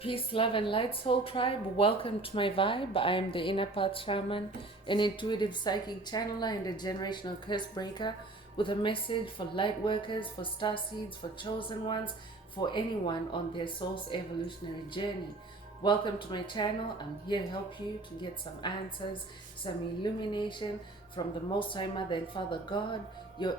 Peace, love, and light, soul tribe. Welcome to my vibe. I am the Inner Path Shaman, an intuitive psychic channeler and a generational curse breaker with a message for light workers, for star seeds, for chosen ones, for anyone on their soul's evolutionary journey. Welcome to my channel. I'm here to help you to get some answers, some illumination from the Most High Mother and Father God, your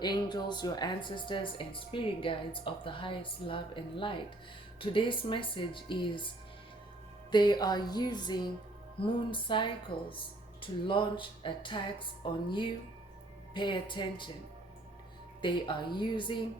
angels, your ancestors, and spirit guides of the highest love and light. Today's message is they are using moon cycles to launch attacks on you. Pay attention. They are using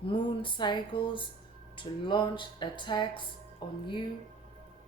moon cycles to launch attacks on you.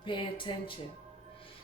Pay attention.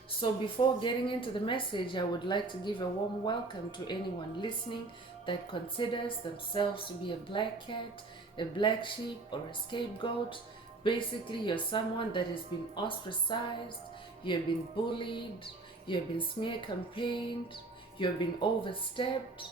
So before getting into the message, I would like to give a warm welcome to anyone listening that considers themselves to be a black cat, a black sheep, or a scapegoat. Basically, you're someone that has been ostracized, you have been bullied, you have been smear campaigned, you have been overstepped,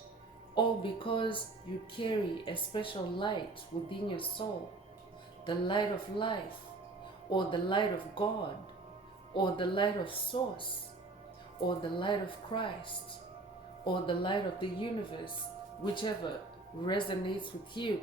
all because you carry a special light within your soul, the light of life, or the light of God, or the light of Source, or the light of Christ, or the light of the universe, whichever resonates with you.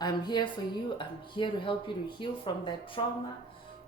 I'm here for you. I'm here to help you to heal from that trauma,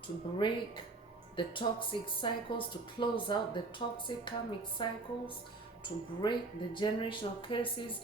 to break the toxic cycles, to close out the toxic karmic cycles, to break the generational curses,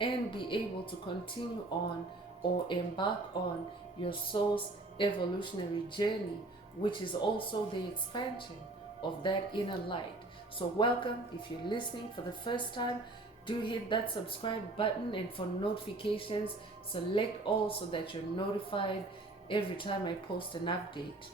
and be able to continue on or embark on your soul's evolutionary journey, which is also the expansion of that inner light. So welcome. If you're listening for the first time, do hit that subscribe button, and for notifications, select all so that you're notified every time I post an update.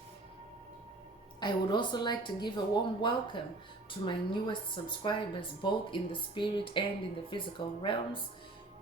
I would also like to give a warm welcome to my newest subscribers, both in the spirit and in the physical realms.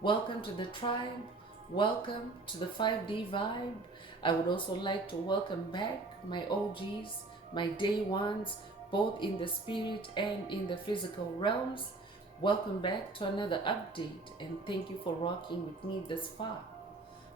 Welcome to the tribe. Welcome to the 5D vibe. I would also like to welcome back my OGs, my day ones, both in the spirit and in the physical realms. Welcome back to another update, and thank you for rocking with me this far.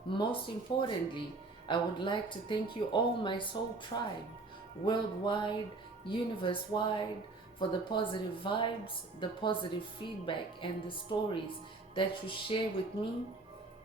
Most importantly, I would like to thank you all, my soul tribe, worldwide, universe-wide, for the positive vibes, the positive feedback, and the stories that you share with me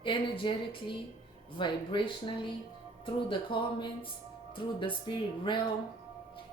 energetically, vibrationally, through the comments, through the spirit realm.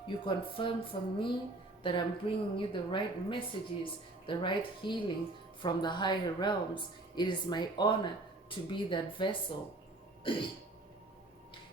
You confirm for me that I'm bringing you the right messages, the right healing from the higher realms. It is my honor to be that vessel.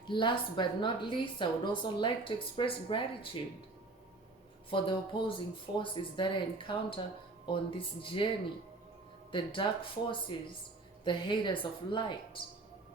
Last but not least, I would also like to express gratitude for the opposing forces that I encounter on this journey. The dark forces, the haters of light,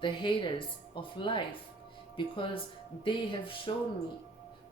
the haters of life, because they have shown me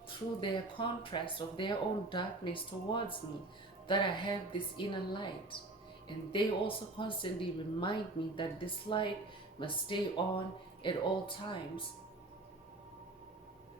through their contrast of their own darkness towards me that I have this inner light. And they also constantly remind me that this light must stay on at all times.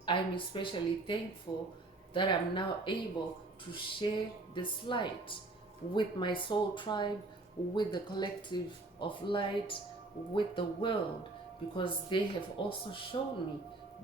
I'm especially thankful that I'm now able to share this light with my soul tribe, with the collective of light, with the world, because they have also shown me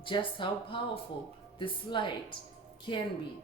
just how powerful this light can be.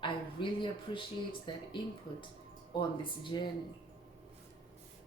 I really appreciate that input on this journey.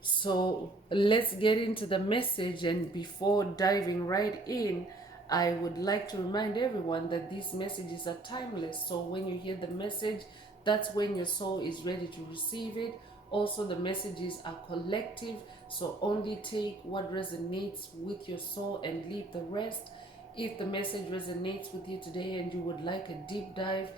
So let's get into the message, and before diving right in, I would like to remind everyone that these messages are timeless. So when you hear the message, that's when your soul is ready to receive it. Also, the messages are collective, so only take what resonates with your soul and leave the rest. If the message resonates with you today and you would like a deep dive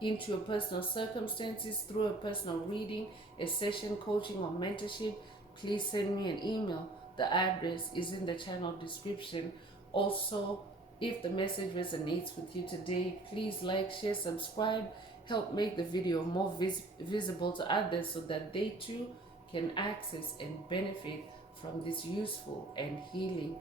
into your personal circumstances through a personal reading, a session, coaching, or mentorship, please send me an email. The address is in the channel description. Also, if the message resonates with you today, please like, share, subscribe. Help make the video more visible to others so that they too can access and benefit from this useful and healing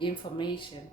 information.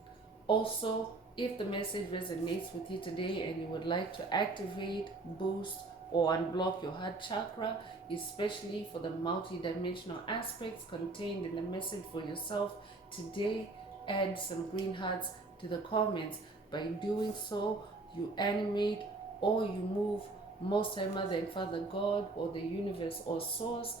Also, if the message resonates with you today and you would like to activate, boost, or unblock your heart chakra, especially for the multi-dimensional aspects contained in the message for yourself today, add some green hearts to the comments. By doing so, you animate or you move Most High Mother and Father God or the universe or source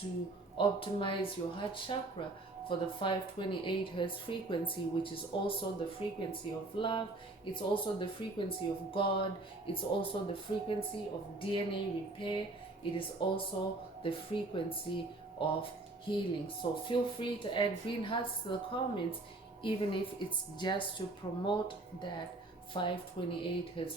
to optimize your heart chakra for the 528 hertz frequency, which is also the frequency of love. It's also the frequency of God. It's also the frequency of DNA repair. It is also the frequency of healing. So feel free to add green hearts to the comments, even if it's just to promote that 528 hertz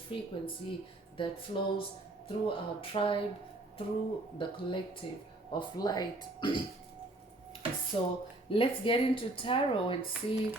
frequency that flows through our tribe, through the collective of light. So let's get into tarot and see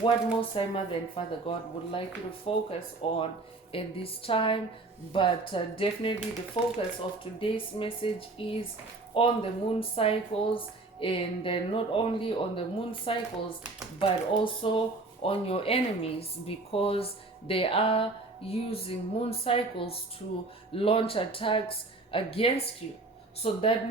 what Most High Mother and Father God would like you to focus on at this time. But definitely the focus of today's message is on the moon cycles, and not only on the moon cycles but also on your enemies, because they are using moon cycles to launch attacks against you. So that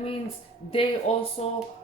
means they also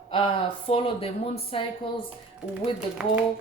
follow the moon cycles with the goal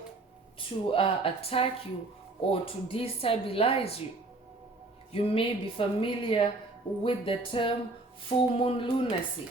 to attack you or to destabilize you. You may be familiar with the term full moon lunacy.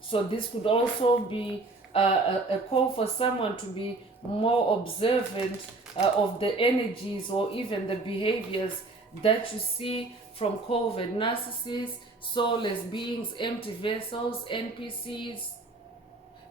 So this could also be a call for someone to be more observant of the energies or even the behaviors that you see from covert narcissists, soulless beings, empty vessels, NPCs,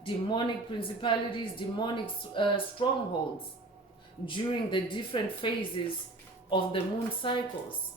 demonic principalities, demonic strongholds during the different phases of the moon cycles.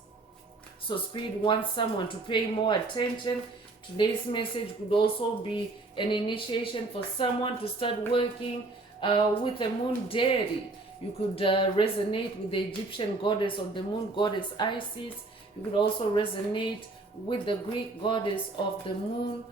So Spirit wants someone to pay more attention. Today's message could also be an initiation for someone to start working with the moon deity. You could resonate with the Egyptian goddess of the moon, goddess Isis. You could also resonate with the Greek goddess of the moon,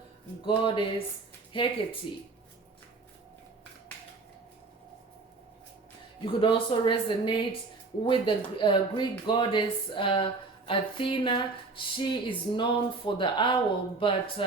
goddess Hecate. You could also resonate with the Greek goddess Athena. She is known for the owl, but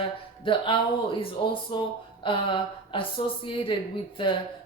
the owl is also associated with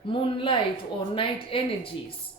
moonlight or night energies.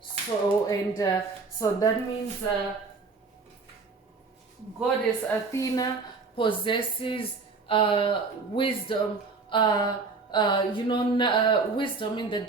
So that means goddess Athena possesses wisdom, wisdom in the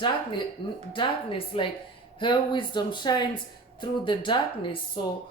darkness, like her wisdom shines through the darkness. So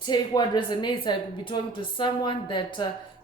take what resonates. I could be talking to someone that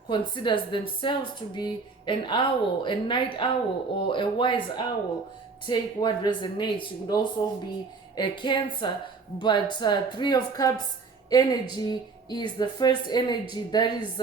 considers themselves to be an owl, a night owl, or a wise owl. Take what resonates. You could also be a Cancer, but Three of Cups energy is the first energy that is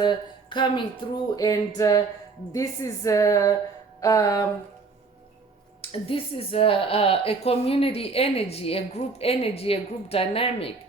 coming through, and this is a community energy, a group energy, a group dynamic.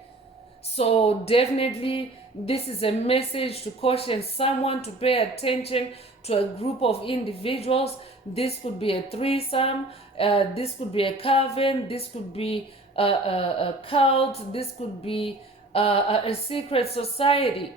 So definitely this is a message to caution someone to pay attention to a group of individuals. This could be a threesome, this could be a coven, this could be a cult, this could be a secret society.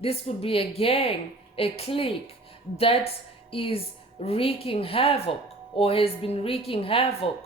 This could be a gang, a clique that is wreaking havoc or has been wreaking havoc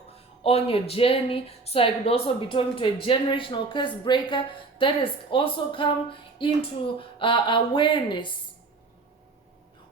on your journey. So I could also be talking to a generational curse breaker that has also come into awareness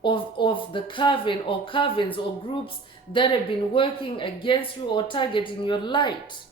of the coven or covens or groups that have been working against you or targeting your light,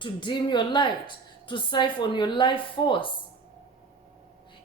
to dim your light, to siphon your life force.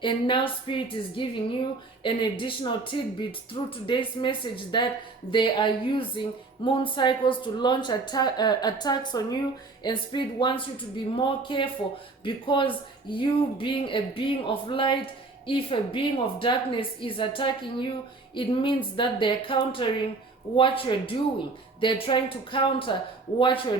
And now Spirit is giving you an additional tidbit through today's message that they are using moon cycles to launch attacks on you. And Spirit wants you to be more careful, because you being a being of light, if a being of darkness is attacking you, it means that they're countering what you're doing. They're trying to counter what you're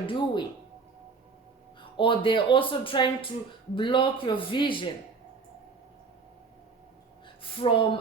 doing. Or they're also trying to block your vision from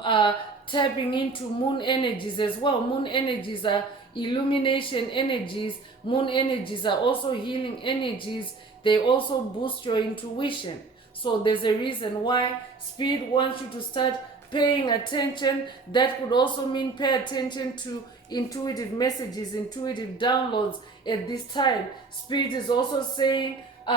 tapping into moon energies as well. Moon energies are illumination energies. Moon energies are also healing energies. They also boost your intuition. So there's a reason why Spirit wants you to start paying attention. That could also mean pay attention to intuitive messages, intuitive downloads at this time. Spirit is also saying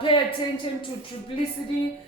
pay attention to triplicity,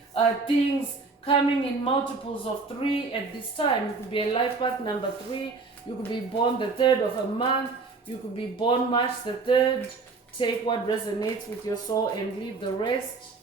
things coming in multiples of 3 at this time. You could be a life path number 3. You could be born the 3rd of a month. You could be born March the 3rd. Take what resonates with your soul and leave the rest.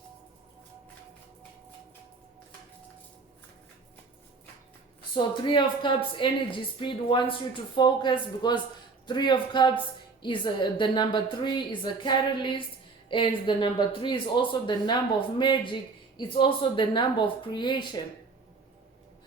So 3 of Cups energy, Spirit wants you to focus, because 3 of Cups is the number 3 is a catalyst, and the number 3 is also the number of magic. It's also the number of creation.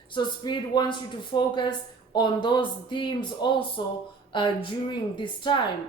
So Spirit wants you to focus on those themes also during this time.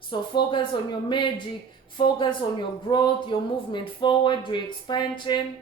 So focus on your magic, focus on your growth, your movement forward, your expansion,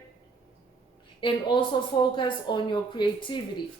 and also focus on your creativity,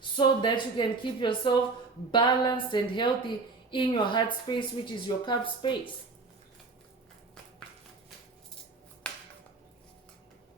so that you can keep yourself balanced and healthy in your heart space, which is your cup space.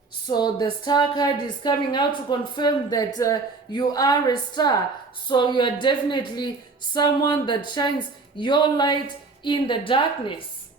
So the star card is coming out to confirm that you are a star. So you are definitely someone that shines your light in the darkness.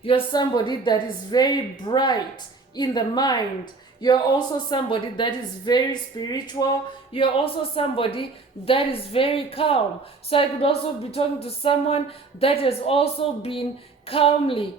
You're somebody that is very bright in the mind. You're also somebody that is very spiritual. You're also somebody that is very calm. So I could also be talking to someone that has also been calmly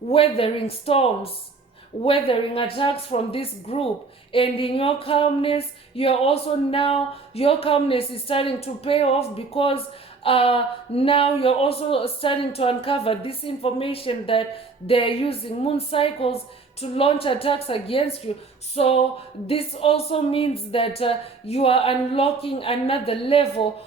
weathering storms, weathering attacks from this group. And in your calmness, you're also now, your calmness is starting to pay off, because now you're also starting to uncover this information that they're using moon cycles to launch attacks against you. So this also means that you are unlocking another level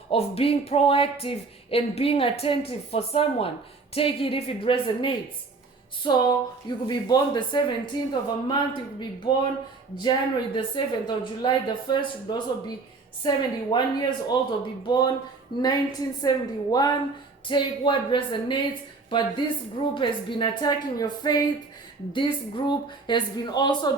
of being proactive and being attentive for someone. Take it if it resonates. So you could be born the 17th of a month, you could be born January the 7th or July the 1st. You could also be 71 years old or be born 1971. Take what resonates. But this group has been attacking your faith. This group has been also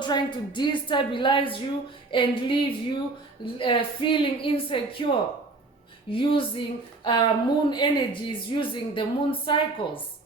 trying to destabilize you and leave you feeling insecure, using moon energies, using the moon cycles.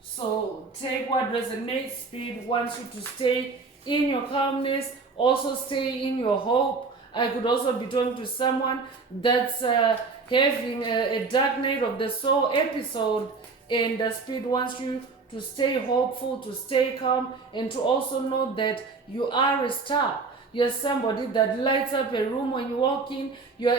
So take what resonates. Spirit wants you to stay in your calmness, also stay in your hope. I could also be talking to someone that's having a dark night of the soul episode, and the Spirit wants you to stay hopeful, to stay calm, and to also know that you are a star. You're somebody that lights up a room when you walk in. You're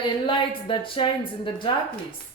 a light that shines in the darkness.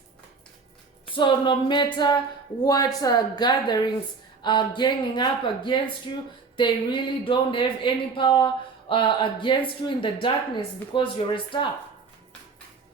So no matter what gatherings are ganging up against you, they really don't have any power against you in the darkness, because you're a star.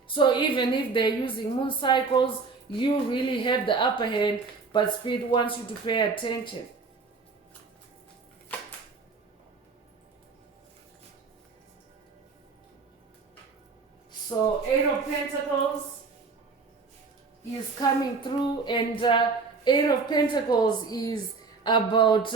So even if they're using moon cycles, you really have the upper hand, but Spirit wants you to pay attention. So 8 of Pentacles is coming through, and 8 of Pentacles is about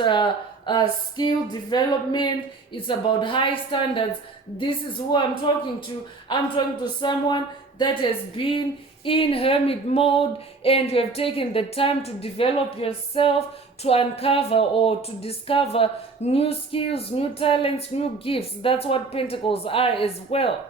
skill development. It's about high standards. This is who I'm talking to. I'm talking to someone that has been in hermit mode, and you have taken the time to develop yourself, to uncover or to discover new skills, new talents, new gifts. That's what Pentacles are as well.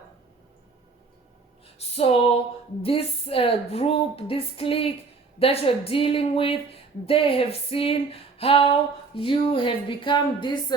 So this group, this clique that you're dealing with, they have seen how you have become this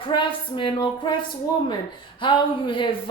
craftsman or craftswoman, how you have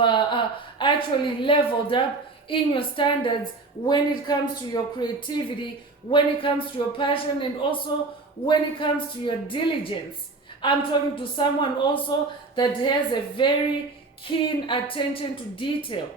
actually leveled up in your standards when it comes to your creativity, when it comes to your passion, and also when it comes to your diligence. I'm talking to someone also that has a very keen attention to detail.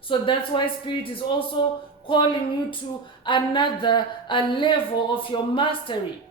So that's why Spirit is also calling you to another level of your mastery,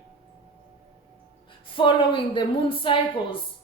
following the moon cycles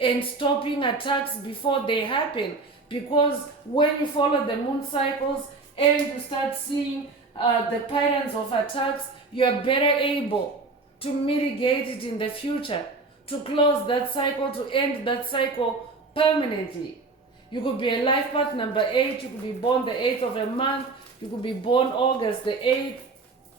and stopping attacks before they happen. Because when you follow the moon cycles and you start seeing the patterns of attacks, you are better able to mitigate it in the future, to close that cycle, to end that cycle permanently. You could be a life path number 8. You could be born the 8th of a month. You could be born August the 8th.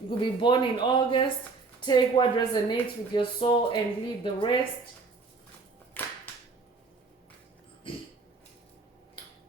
You could be born in August. Take what resonates with your soul and leave the rest.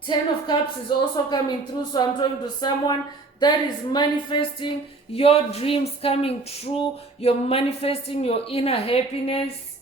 10 of Cups is also coming through, so I'm talking to someone that is manifesting your dreams coming true. You're manifesting your inner happiness.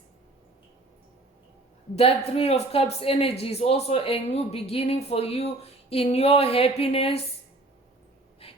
That 3 of Cups energy is also a new beginning for you in your happiness.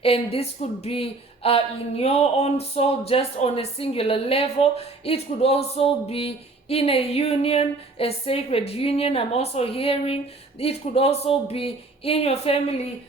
And this could be in your own soul, just on a singular level. It could also be in a union, a sacred union. I'm also hearing it could also be in your family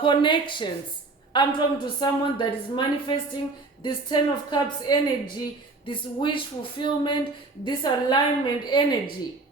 connections. I'm talking to someone that is manifesting this 10 of Cups energy, this wish fulfillment, this alignment energy.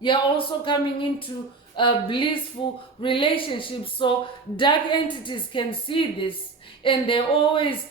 You're also coming into blissful relationships. So dark entities can see this, and they're always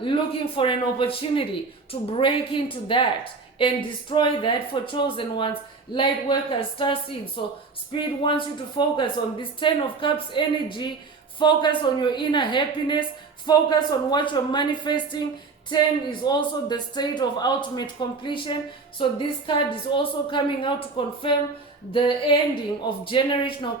looking for an opportunity to break into that and destroy that for chosen ones, light workers, star seeds. So Spirit wants you to focus on this 10 of Cups energy. Focus on your inner happiness. Focus on what you're manifesting. 10 is also the state of ultimate completion. So this card is also coming out to confirm the ending of generational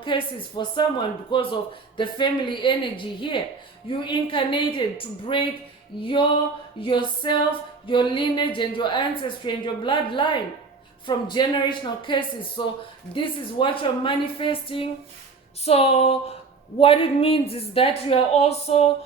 curses for someone because of the family energy here. You incarnated to break yourself, your lineage, and your ancestry and your bloodline from generational curses. So this is what you're manifesting. So what it means is that you are also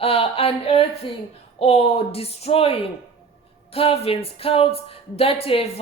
unearthing or destroying covens, cults that have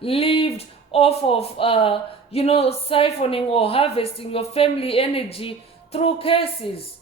lived off of, siphoning or harvesting your family energy through curses.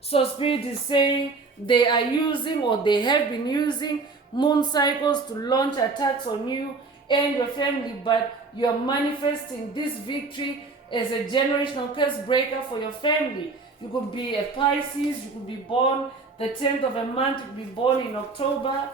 So Spirit is saying they are using, or they have been using, moon cycles to launch attacks on you and your family, but you're manifesting this victory as a generational curse breaker for your family. You could be a Pisces, you could be born the 10th of a month, you could be born in October.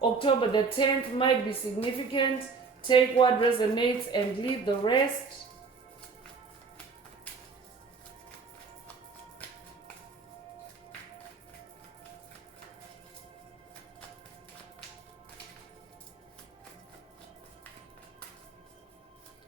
October the 10th might be significant. Take what resonates and leave the rest.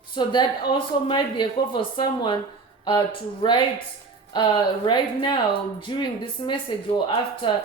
So that also might be a call for someone to write right now during this message or after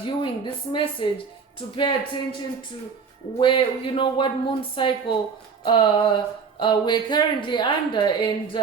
viewing this message, to pay attention to where, what moon cycle we're currently under, and,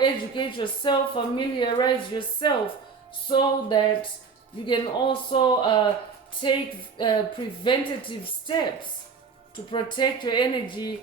educate yourself, familiarize yourself so that you can also take preventative steps to protect your energy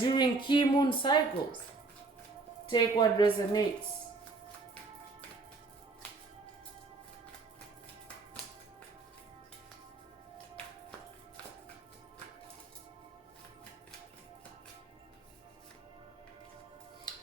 during key moon cycles. Take what resonates.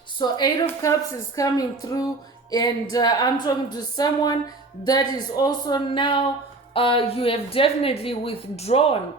So 8 of Cups is coming through, and I'm talking to someone that is also now, you have definitely withdrawn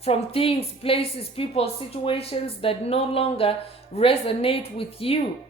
from things, places, people, situations that no longer resonate with you.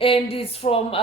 And it's from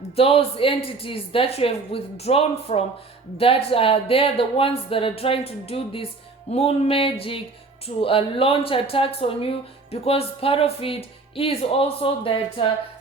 those entities that you have withdrawn from, that they're the ones that are trying to do this moon magic to launch attacks on you, because part of it is also that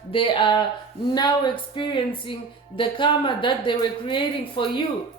they are now experiencing the karma that they were creating for you.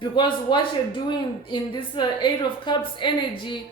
Because what you're doing in this 8 of Cups energy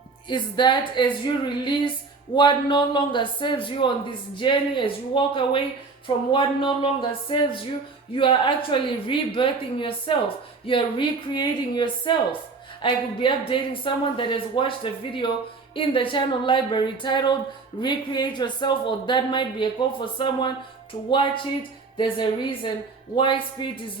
is that as you release what no longer serves you on this journey, as you walk away from what no longer serves you, you are actually rebirthing yourself. You're recreating yourself. I could be updating someone that has watched a video in the channel library titled Recreate Yourself, or that might be a call for someone to watch it. There's a reason why Spirit is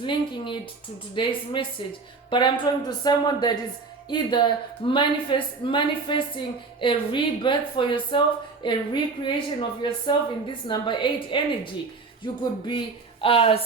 linking it to today's message. But I'm talking to someone that is either manifesting a rebirth for yourself, a recreation of yourself in this number 8 energy. You could be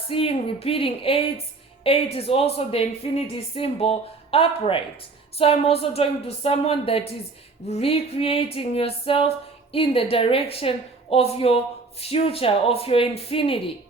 seeing repeating 8s. 8 is also the infinity symbol upright. So I'm also talking to someone that is recreating yourself in the direction of your future, of your infinity.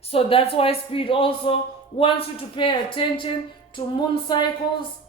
So that's why Spirit also wants you to pay attention to moon cycles.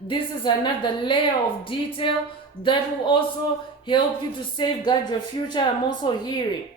This is another layer of detail that will also help you to safeguard your future. I'm also hearing.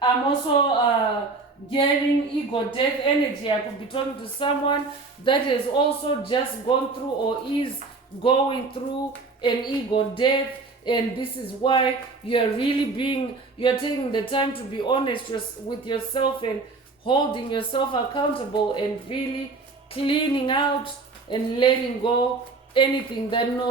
I'm also getting ego death energy. I could be talking to someone that has also just gone through or is going through an ego death, and this is why you're taking the time to be honest with yourself and holding yourself accountable and really cleaning out and letting go anything that no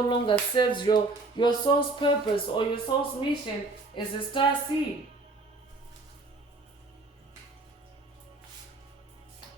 longer serves your soul's purpose or your soul's mission as a star seed.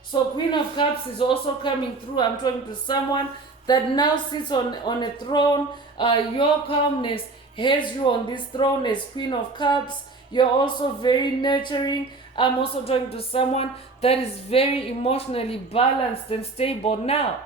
So Queen of Cups is also coming through. I'm talking to someone that now sits on a throne. Your calmness has you on this throne as Queen of Cups. You're also very nurturing. I'm also talking to someone that is very emotionally balanced and stable now.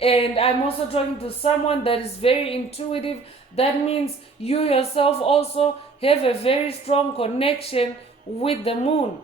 And I'm also talking to someone that is very intuitive. That means you yourself also have a very strong connection with the moon.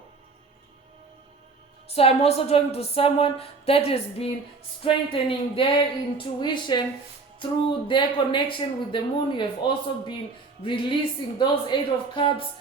So I'm also talking to someone that has been strengthening their intuition through their connection with the moon. You have also been releasing those 8 of Cups,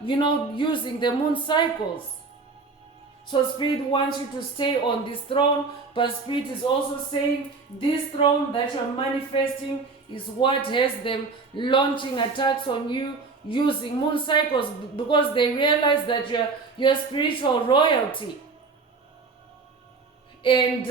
using the moon cycles. So Spirit wants you to stay on this throne, but Spirit is also saying this throne that you're manifesting is what has them launching attacks on you using moon cycles, because they realize that you're spiritual royalty. And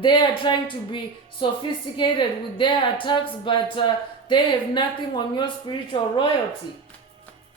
they are trying to be sophisticated with their attacks, but they have nothing on your spiritual royalty.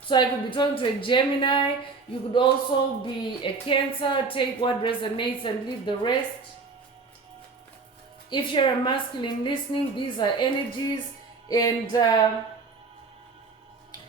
So I could be talking to a Gemini. You could also be a Cancer. Take what resonates and leave the rest. If you're a masculine listening, these are energies, and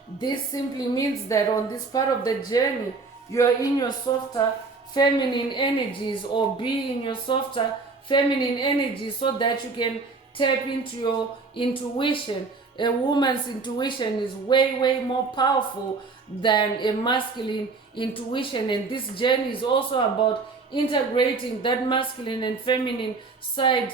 this simply means that on this part of the journey, you're in your softer feminine energies, or be in your softer feminine energies so that you can tap into your intuition. A woman's intuition is way, way more powerful than a masculine intuition, and this journey is also about integrating that masculine and feminine side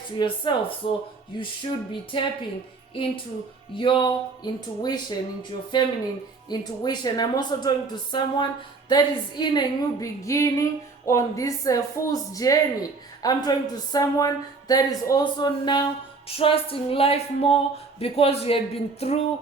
to yourself. So you should be tapping into your intuition, into your feminine intuition. I'm also talking to someone that is in a new beginning on this fool's journey. I'm talking to someone that is also now trusting life more because you have been through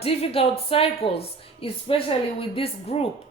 difficult cycles, especially with this group.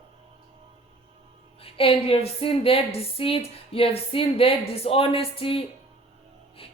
And you have seen their deceit, you have seen their dishonesty,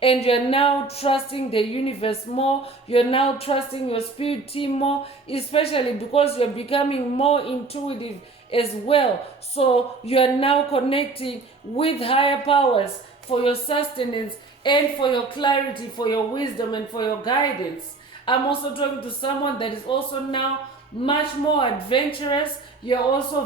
and you're now trusting the universe more. You're now trusting your spirit team more, especially because you're becoming more intuitive as well. So you're now connecting with higher powers for your sustenance and for your clarity, for your wisdom, and for your guidance. I'm also talking to someone that is also now much more adventurous. You're also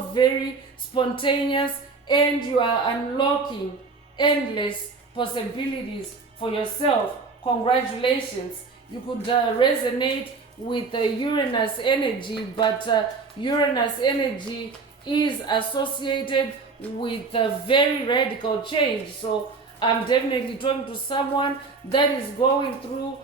very spontaneous, and you are unlocking endless possibilities for yourself. Congratulations. You could resonate with Uranus energy, but Uranus energy is associated with very radical change. So I'm definitely talking to someone that is going through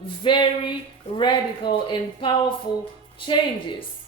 very radical and powerful changes.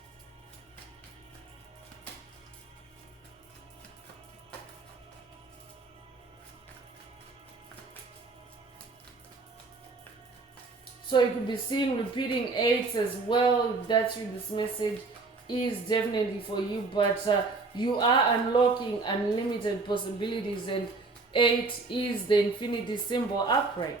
So you could be seeing repeating 8s as well. If that's you, this message is definitely for you. But you are unlocking unlimited possibilities, and 8 is the infinity symbol upright.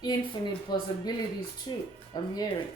Infinite possibilities too. I'm hearing.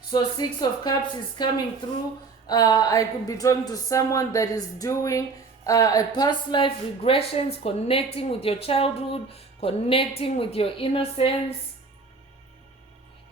So Six of Cups is coming through. I could be drawn to someone that is doing a past life regressions, connecting with your childhood, connecting with your innocence.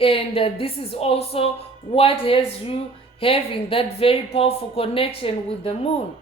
And this is also what has you having that very powerful connection with the moon.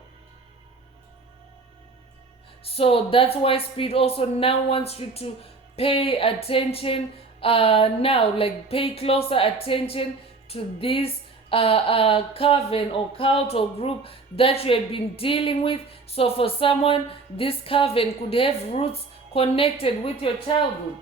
So that's why Spirit also now wants you to pay attention now, like pay closer attention to this coven or cult or group that you have been dealing with. So for someone, this coven could have roots connected with your childhood.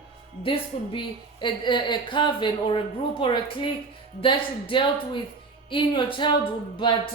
This could be a coven or a group or a clique that you dealt with in your childhood, but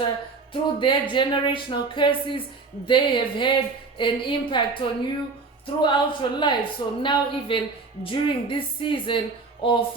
through their generational curses, they have had an impact on you throughout your life. So now, even during this season of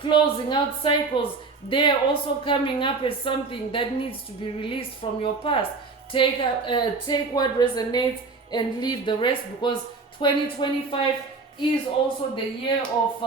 closing out cycles, they are also coming up as something that needs to be released from your past. Take what resonates and leave the rest, because 2025 is also the year of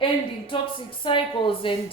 ending toxic cycles and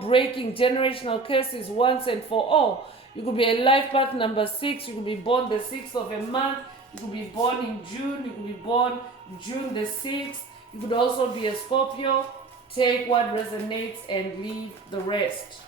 breaking generational curses once and for all. You could be a life path number 6. You could be born the 6th of a month. You could be born in June. You could be born June the 6th. You could also be a Scorpio. Take what resonates and leave the rest.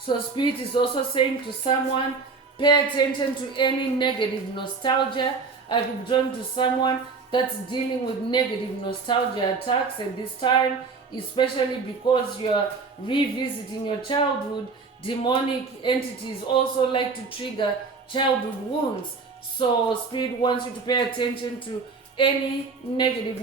So Spirit is also saying to someone, pay attention to any negative nostalgia. I've been drawn to someone that's dealing with negative nostalgia attacks at this time, especially because you're revisiting your childhood. Demonic entities also like to trigger childhood wounds. So Spirit wants you to pay attention to any negative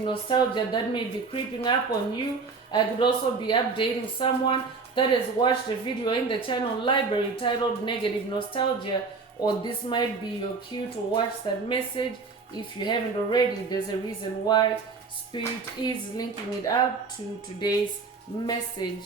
nostalgia that may be creeping up on you. I could also be updating someone that has watched a video in the channel library titled Negative Nostalgia, or this might be your cue to watch that message. If you haven't already, there's a reason why Spirit is linking it up to today's message.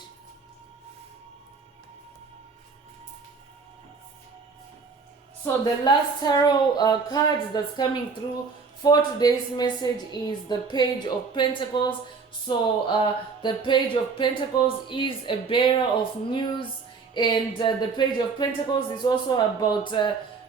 So the last tarot card that's coming through for today's message is the Page of Pentacles. So the Page of Pentacles is a bearer of news, and the Page of Pentacles is also about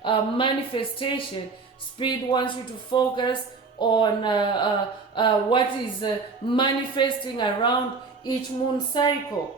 manifestation. Spirit wants you to focus on what is manifesting around each moon cycle.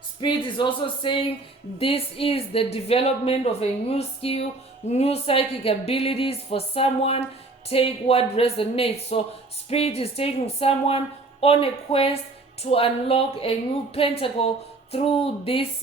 Spirit is also saying this is the development of a new skill, new psychic abilities for someone. Take what resonates. So Spirit is taking someone on a quest to unlock a new pentacle through this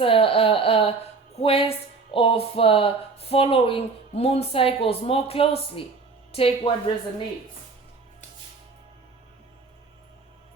quest of following moon cycles more closely. Take what resonates.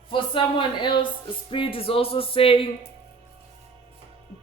For someone else, Spirit is also saying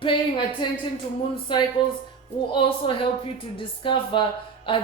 paying attention to moon cycles will also help you to discover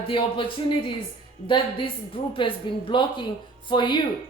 the opportunities that this group has been blocking for you.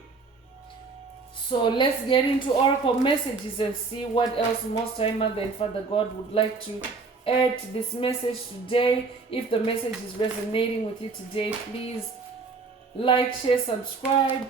So let's get into Oracle messages and see what else Most High Mother and Father God would like to add to this message today. If the message is resonating with you today, please like, share, subscribe,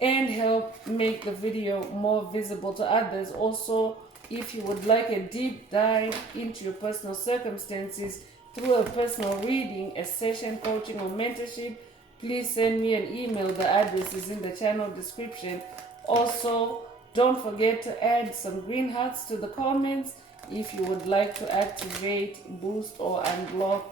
and help make the video more visible to others. Also, if you would like a deep dive into your personal circumstances through a personal reading, a session, coaching, or mentorship, please send me an email. The address is in the channel description. Also, don't forget to add some green hearts to the comments if you would like to activate, boost, or unblock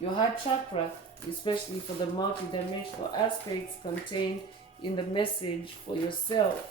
your heart chakra, especially for the multidimensional aspects contained in the message for yourself.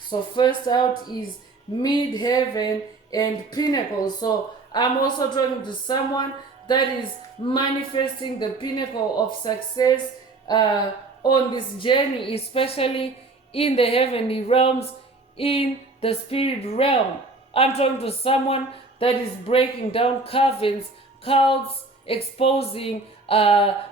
So first out is Midheaven and Pinnacle. So I'm also talking to someone that is manifesting the pinnacle of success on this journey, especially in the heavenly realms, in the spirit realm. I'm talking to someone that is breaking down covens, cults, exposing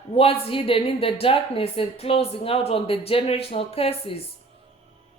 what's hidden in the darkness and closing out on the generational curses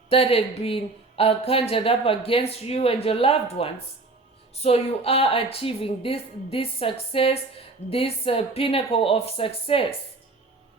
that have been conjured up against you and your loved ones. So you are achieving this success, this pinnacle of success.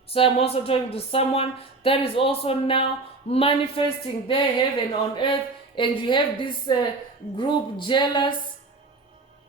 So I'm also talking to someone that is also now manifesting their heaven on earth, and you have this group jealous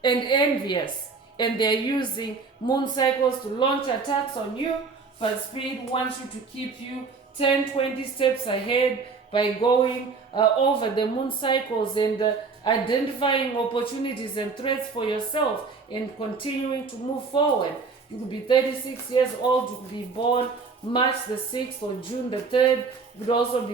and envious, and they're using moon cycles to launch attacks on you, but Spirit wants you to keep you 10, 20 steps ahead by going over the moon cycles and identifying opportunities and threats for yourself and continuing to move forward. You could be 36 years old, you could be born March the 6th or June the 3rd. You could also be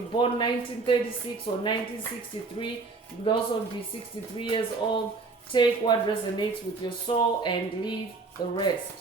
born 1936 or 1963. You could also be 63 years old. Take what resonates with your soul and leave the rest.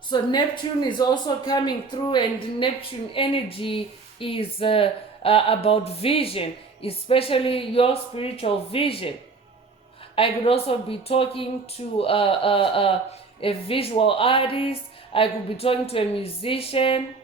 So Neptune is also coming through, and Neptune energy is about vision, especially your spiritual vision. I could also be talking to a visual artist. I could be talking to a musician.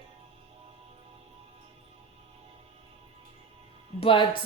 But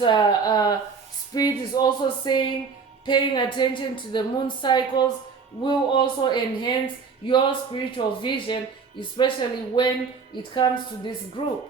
Spirit is also saying paying attention to the moon cycles will also enhance your spiritual vision, especially when it comes to this group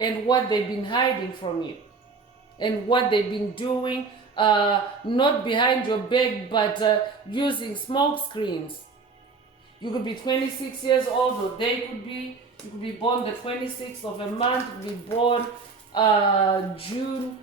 and what they've been hiding from you and what they've been doing, not behind your back, but using smoke screens. You could be 26 years old, or they could be. You could be born the 26th of a month. You could be born June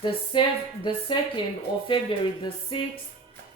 the 2nd or February the 6th.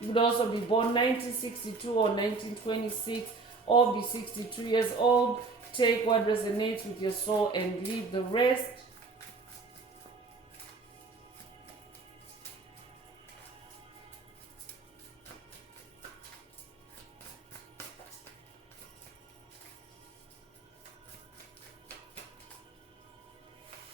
You could also be born 1962 or 1926, or be 62 years old. Take what resonates with your soul and leave the rest.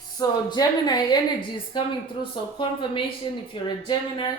So Gemini energy is coming through. So confirmation, if you're a Gemini,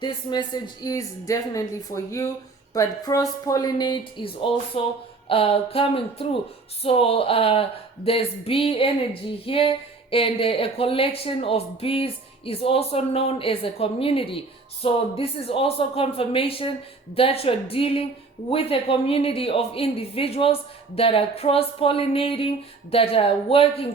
this message is definitely for you. But cross-pollinate is also coming through. So there's bee energy here, and a collection of bees is also known as a community. So this is also confirmation that you're dealing with a community of individuals that are cross-pollinating, that are working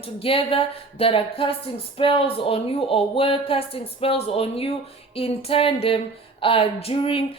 together, that are casting spells on you, or were casting spells on you in tandem during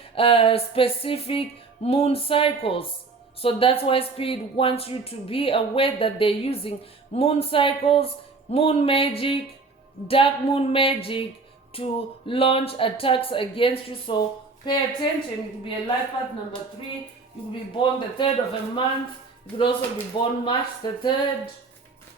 specific moon cycles. So that's why Spirit wants you to be aware that they're using moon cycles, moon magic, dark moon magic to launch attacks against you. So pay attention. You could be a life path number 3. You could be born the 3rd of a month. You could also be born March the 3rd,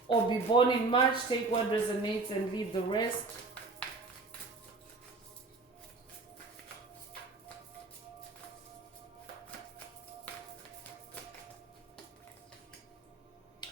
or be born in March. Take what resonates and leave the rest.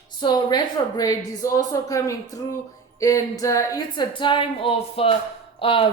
So retrograde is also coming through, and it's a time of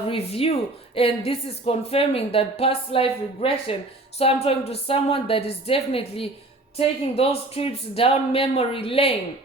review, and this is confirming that past life regression. So I'm talking to someone that is definitely taking those trips down memory lane,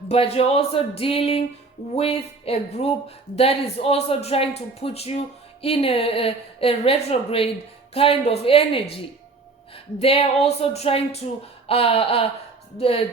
but you're also dealing with a group that is also trying to put you in a retrograde kind of energy. They're also trying to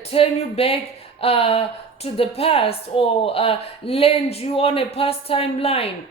turn you back to the past, or land you on a past timeline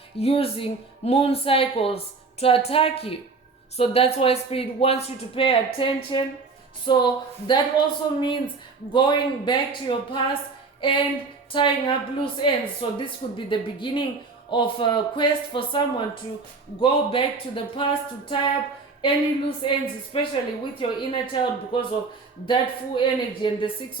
using moon cycles to attack you. So that's why Spirit wants you to pay attention. So that also means going back to your past and tying up loose ends. So this could be the beginning of a quest for someone to go back to the past to tie up any loose ends, especially with your inner child, because of that full energy and the Six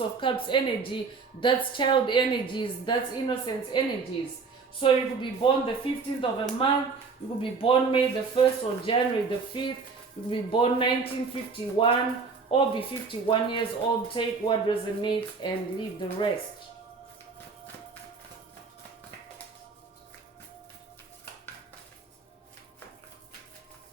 of Cups energy. That's child energies, that's innocence energies. So you could be born the 15th of a month, you could be born May the 1st or January the 5th, you could be born 1951 or be 51 years old. Take what resonates and leave the rest.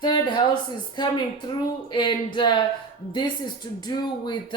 Third house is coming through, and this is to do with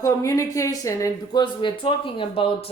communication. And because we're talking about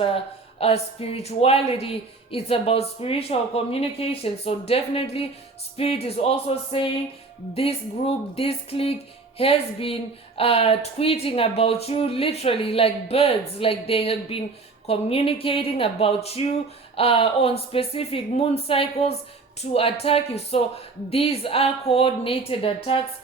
spirituality, it's about spiritual communication. So definitely spirit is also saying this group, this clique has been tweeting about you, literally like birds, like they have been communicating about you on specific moon cycles to attack you. So these are coordinated attacks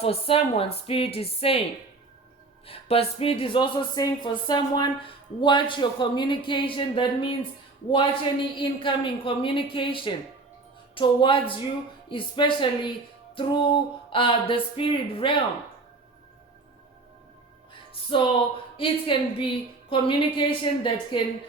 for someone, spirit is saying. But spirit is also saying for someone, watch your communication. That means watch any incoming communication towards you, especially through the spirit realm. So it can be communication that can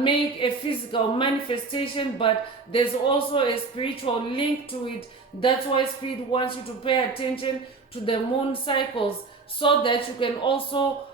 make a physical manifestation, but there's also a spiritual link to it. That's why spirit wants you to pay attention to the moon cycles, so that you can also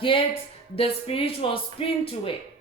get the spiritual spin to it.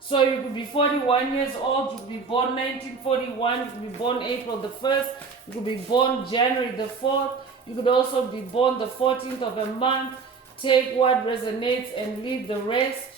So you could be 41 years old, you could be born 1941, you could be born April the 1st, you could be born January the 4th, you could also be born the 14th of a month. Take what resonates and leave the rest.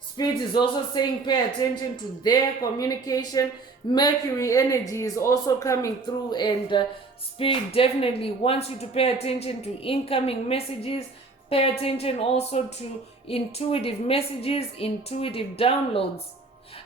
Spirit is also saying pay attention to their communication. Mercury energy is also coming through, and Spirit definitely wants you to pay attention to incoming messages. Pay attention also to intuitive messages, intuitive downloads.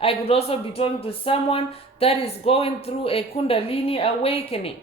I could also be talking to someone that is going through a Kundalini awakening.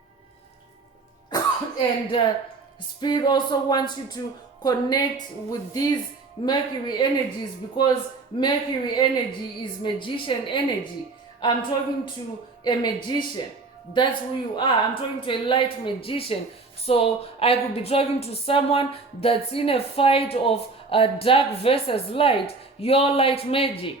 And Spirit also wants you to connect with these Mercury energies, because Mercury energy is magician energy. I'm talking to a magician. That's who you are. I'm talking to a light magician. So I could be talking to someone that's in a fight of dark versus light, your light magic.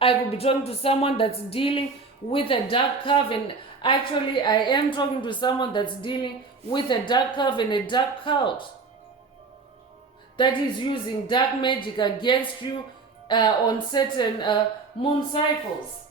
I could be talking to someone that's dealing with a dark coven. Actually, I am talking to someone that's dealing with a dark coven, a dark cult that is using dark magic against you on certain moon cycles.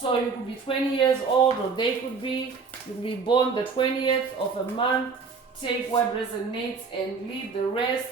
So you could be 20 years old, or they could be, you could be born the 20th of a month. Take what resonates and leave the rest.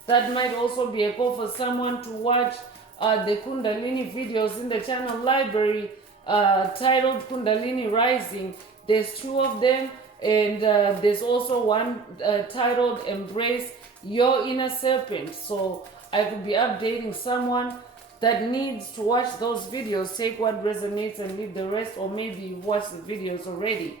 That might also be a call for someone to watch the Kundalini videos in the channel library titled Kundalini Rising. There's 2 of them, and there's also one titled Embrace Your Inner Serpent. So I could be updating someone that needs to watch those videos. Take what resonates and leave the rest, or maybe you've watched the videos already.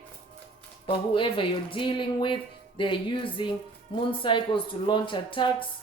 But whoever you're dealing with, they're using moon cycles to launch attacks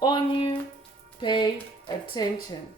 on you. Pay attention.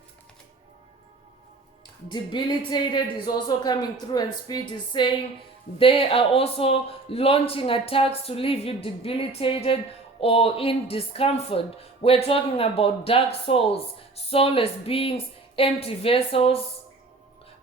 Debilitated is also coming through, and Spirit is saying they are also launching attacks to leave you debilitated or in discomfort. We're talking about dark souls, soulless beings, empty vessels,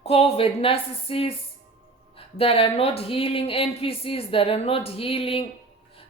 covert narcissists that are not healing, NPCs that are not healing,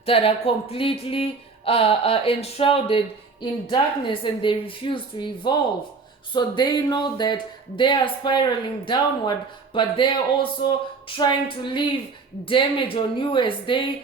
that are completely enshrouded in darkness, and they refuse to evolve. So they know that they are spiraling downward, but they are also trying to leave damage on you as they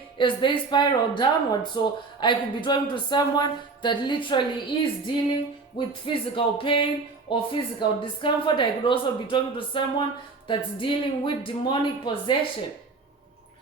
spiral downward. So I could be talking to someone that literally is dealing with physical pain or physical discomfort. I could also be talking to someone that's dealing with demonic possession.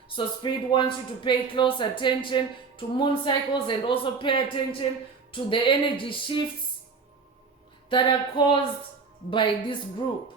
So Spirit wants you to pay close attention to moon cycles, and also pay attention to the energy shifts that are caused by this group.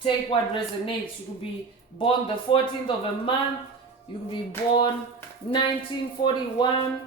take what resonates. You could be born the 14th of a month. You could be born 1941.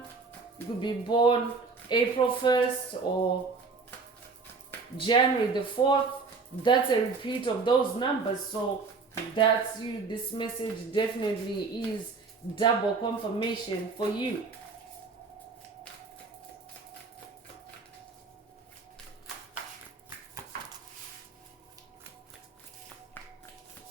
You could be born April 1st or January the 4th. That's a repeat of those numbers. So that's you. This message definitely is double confirmation for you.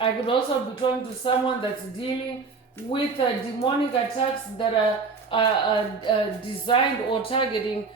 I could also be talking to someone that's dealing with demonic attacks that are designed or targeting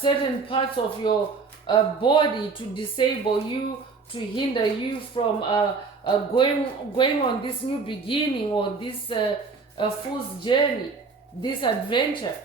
certain parts of your body to disable you, to hinder you from going on this new beginning or this fool's journey, this adventure.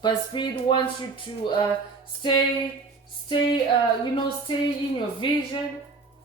But Spirit wants you to stay in your vision.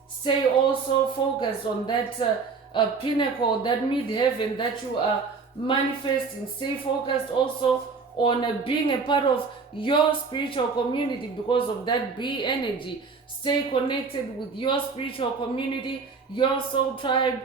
Stay also focused on that pinnacle, that mid-heaven that you are manifesting. Stay focused also on being a part of your spiritual community because of that B energy. Stay connected with your spiritual community, your soul tribe,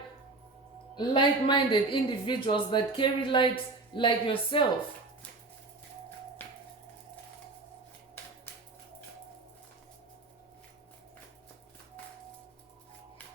like-minded individuals that carry light like yourself.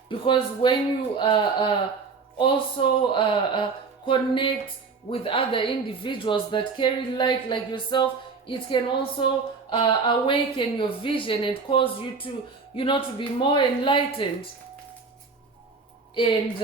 Because when you also connect with other individuals that carry light like yourself, it can also awaken your vision and cause you to, to be more enlightened and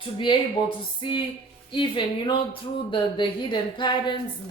to be able to see even, through the hidden patterns,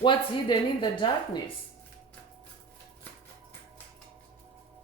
what's hidden in the darkness.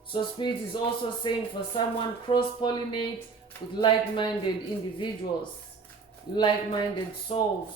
So Spirit is also saying for someone, cross-pollinate with like-minded individuals, like-minded souls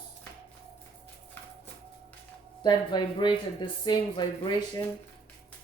that vibrate at the same vibration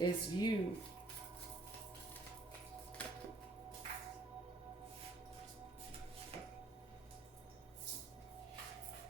as you.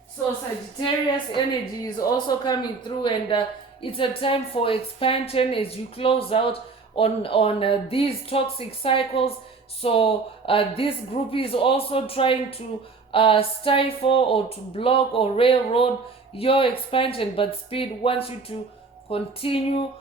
So Sagittarius energy is also coming through, and it's a time for expansion as you close out on these toxic cycles. So this group is also trying to stifle or to block or railroad your expansion, but Spirit wants you to continue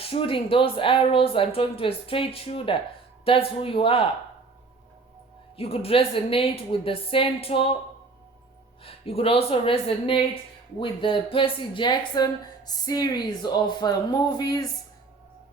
shooting those arrows. I'm talking to a straight shooter. That's who you are. You could resonate with the Centaur. You could also resonate with the Percy Jackson series of movies.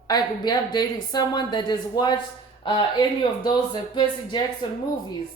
I could be updating someone that has watched any of those Percy Jackson movies.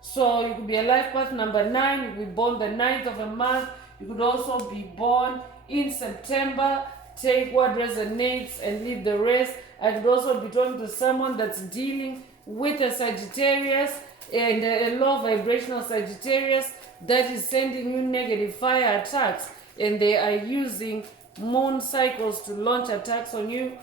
So you could be a life path number 9. You could be born the 9th of a month. You could also be born in September. Take what resonates and leave the rest. I could also be talking to someone that's dealing with a Sagittarius and a low vibrational Sagittarius that is sending you negative fire attacks, and they are using moon cycles to launch attacks on you.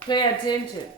Pay attention,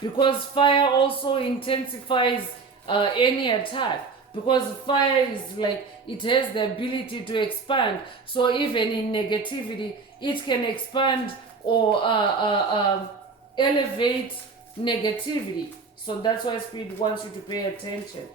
because fire also intensifies any attack, because fire is like, it has the ability to expand. So even in negativity, it can expand or elevate negativity. So that's why Spirit wants you to pay attention.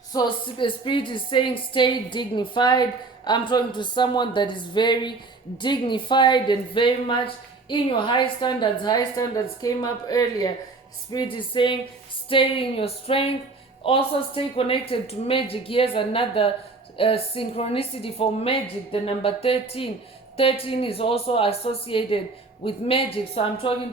So Spirit is saying stay dignified. I'm talking to someone that is very dignified and very much in your high standards. High standards came up earlier. Spirit is saying stay in your strength. Also stay connected to magic. Here's another synchronicity for magic, the number 13. 13 is also associated with magic. So I'm talking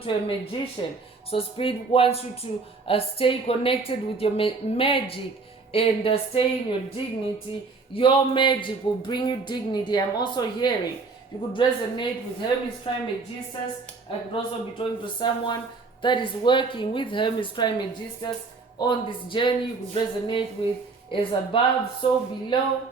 to a magician. So Spirit wants you to stay connected with your magic and stay in your dignity. Your magic will bring you dignity. I'm also hearing you could resonate with Hermes Trismegistus. I could also be talking to someone that is working with Hermes Trismegistus on this journey. You could resonate with as above, so below.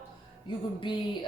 You could be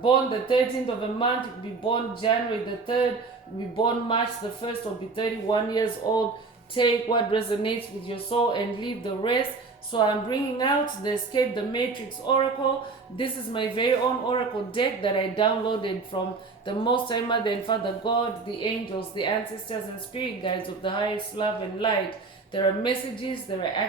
born the 13th of a month. You could be born January the 3rd. You could be born March the 1st, or be 31 years old. take what resonates with your soul and leave the rest. So I'm bringing out the Escape the Matrix Oracle. This is my very own Oracle deck that I downloaded from the Most High Mother and Father God, the angels, the ancestors and spirit guides of the highest love and light. There are messages, there are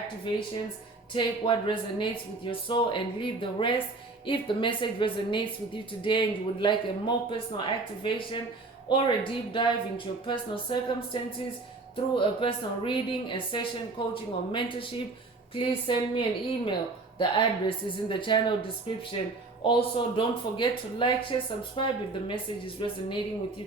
activations. Take what resonates with your soul and leave the rest. If the message resonates with you today and you would like a more personal activation or a deep dive into your personal circumstances through a personal reading, a session, coaching, or mentorship, please send me an email. The address is in the channel description. Also, don't forget to like, share, subscribe if the message is resonating with you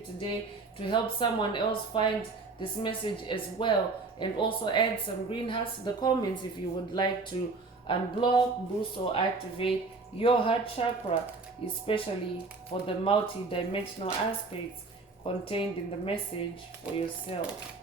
today to help someone else find this message as well. And also add some green hearts to the comments if you would like to unblock, boost, or activate your heart chakra, especially for the multi-dimensional aspects contained in the message for yourself.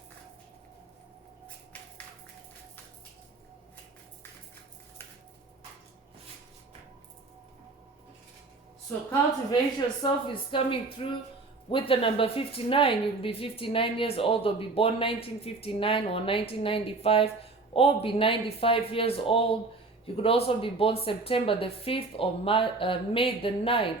So cultivate yourself is coming through with the number 59. You'll be 59 years old or be born 1959 or 1995 or be 95 years old. You could also be born September the 5th or May the 9th.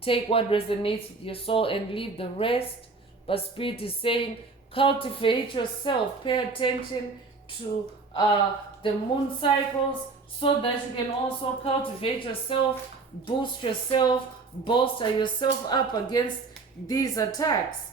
Take what resonates with your soul and leave the rest. But Spirit is saying cultivate yourself. Pay attention to the moon cycles so that you can also cultivate yourself, boost yourself, bolster yourself up against these attacks.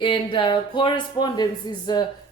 And correspondence is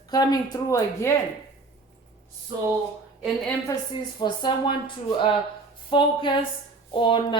coming through again. So an emphasis for someone to focus on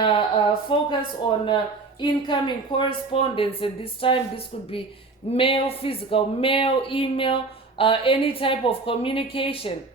incoming correspondence. At this time, this could be mail, physical mail, email, any type of communication,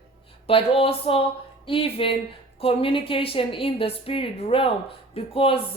but also even communication in the spirit realm, because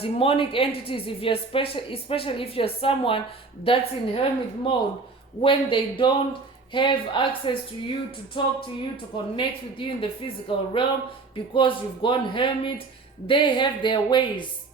demonic entities, if you're especially if you're someone that's in hermit mode, when they don't have access to you, to talk to you, to connect with you in the physical realm, because you've gone hermit, they have their ways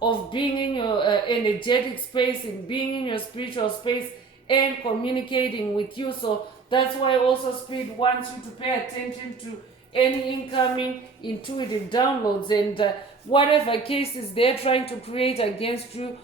of being in your energetic space and being in your spiritual space and communicating with you. So that's why also Spirit wants you to pay attention to any incoming intuitive downloads, and whatever cases they're trying to create against you,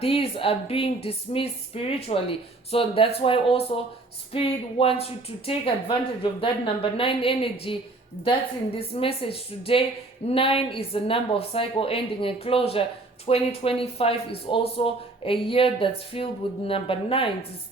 these are being dismissed spiritually. So that's why also Spirit wants you to take advantage of that number 9 energy that's in this message today. 9 is the number of cycle ending and closure. 2025 is also a year that's filled with number 9s. It's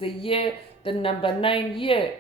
the number 9 year.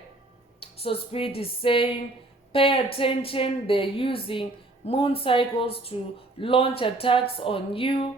So Spirit is saying, pay attention. They're using moon cycles to launch attacks on you.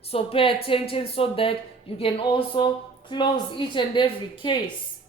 So pay attention so that you can also close each and every case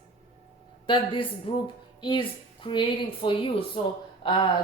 that this group is creating for you. So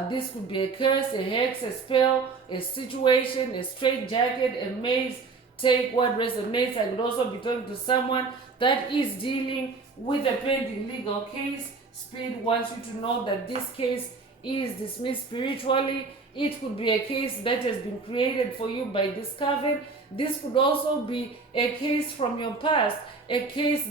this could be a curse, a hex, a spell, a situation, a straitjacket, a maze. Take what resonates. I could also be talking to someone that is dealing with a pending legal case. Spirit wants you to know that this case is dismissed spiritually. It could be a case that has been created for you by this coven. This could also be a case from your past, a case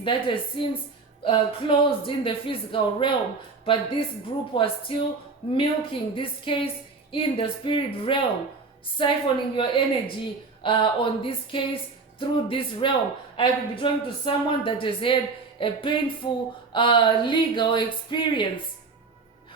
that has since closed in the physical realm, but this group was still milking this case in the spirit realm, siphoning your energy on this case through this realm. I could be talking to someone that has had a painful legal experience,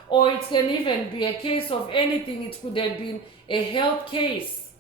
or it can even be a case of anything. It could have been a health case,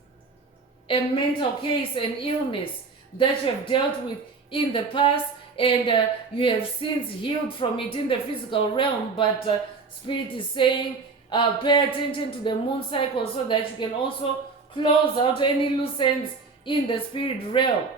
a mental case, an illness that you have dealt with in the past, and you have since healed from it in the physical realm. But Spirit is saying, pay attention to the moon cycle so that you can also close out any loose ends in the spirit realm.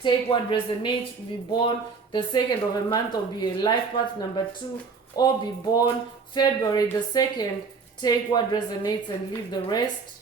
Take what resonates. To be born the 2nd of a month or be a life path number 2, or be born February the 2nd. Take what resonates and leave the rest.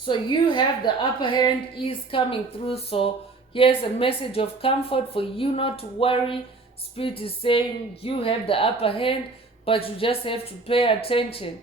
So you have the upper hand is coming through. So here's a message of comfort for you not to worry. Spirit is saying you have the upper hand, but you just have to pay attention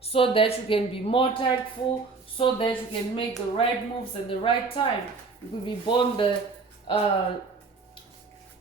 so that you can be more tactful, so that you can make the right moves at the right time. You could be born the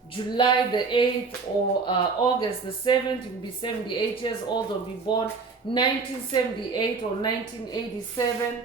July the 8th or August the 7th. You could be 78 years old or be born 1978 or 1987.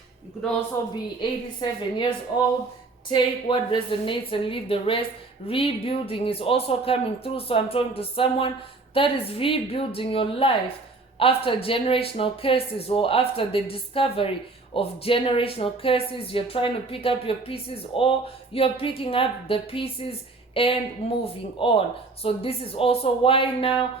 You could also be 87 years old. Take what resonates and leave the rest. Rebuilding is also coming through. So I'm talking to someone that is rebuilding your life after generational curses or after the discovery of generational curses. You're trying to pick up your pieces, or you're picking up the pieces and moving on. So this is also why now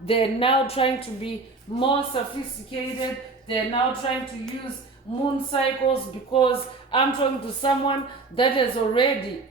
they're now trying to be more sophisticated. They're now trying to use moon cycles, because I'm talking to someone that has already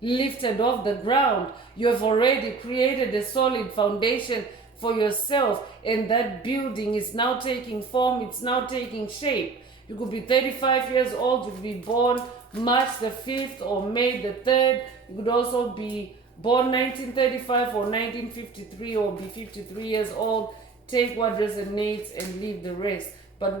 lifted off the ground. You have already created a solid foundation for yourself, and that building is now taking form, it's now taking shape. You could be 35 years old, you could be born March the 5th or May the 3rd. You could also be born 1935 or 1953 or be 53 years old. Take what resonates and leave the rest. But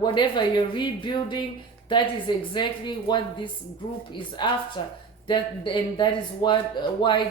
whatever you're rebuilding, that is exactly what this group is after. And that is why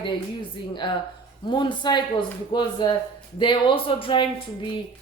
they're using moon cycles, because they're also trying to be,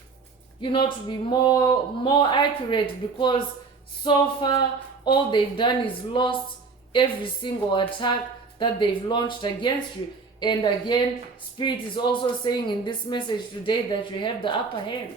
to be more accurate, because so far all they've done is lost every single attack that they've launched against you. And again, Spirit is also saying in this message today that you have the upper hand.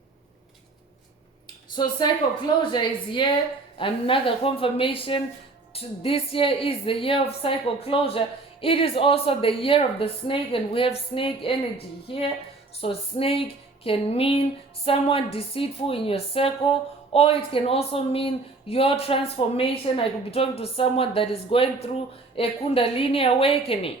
So cycle closure is here. Another confirmation to this year is the year of cycle closure. It is also the year of the snake, and we have snake energy here. So snake can mean someone deceitful in your circle, or it can also mean your transformation. I could be talking to someone that is going through a Kundalini awakening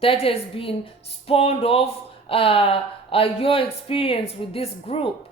that has been spawned off your experience with this group.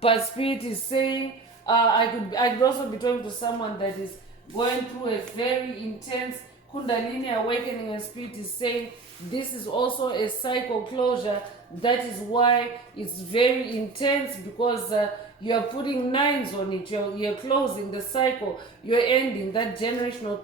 But Spirit is saying, I could also be talking to someone that is going through a very intense Kundalini awakening, and Spirit is saying this is also a cycle closure. That is why it's very intense, because you're putting 9s on it. You're closing the cycle. You're ending that generational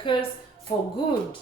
curse for good.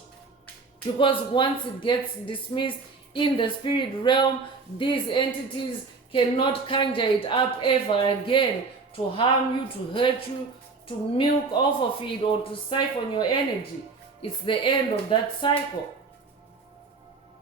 Because once it gets dismissed in the spirit realm, these entities cannot conjure it up ever again to harm you, to hurt you, to milk off of it, or to siphon your energy. It's the end of that cycle.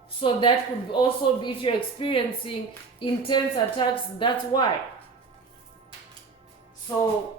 So that could also be if you're experiencing intense attacks, that's why. So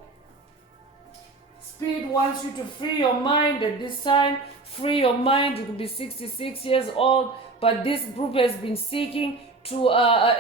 Spirit wants you to free your mind at this time. Free your mind. You could be 66 years old, but this group has been seeking to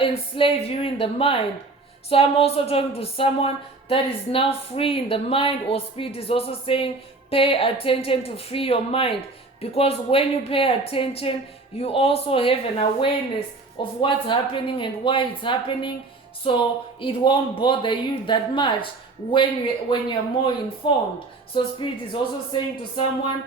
enslave you in the mind. So I'm also talking to someone that is now free in the mind, or Spirit is also saying pay attention to free your mind, because when you pay attention, you also have an awareness of what's happening and why it's happening, so it won't bother you that much when you're more informed. So Spirit is also saying to someone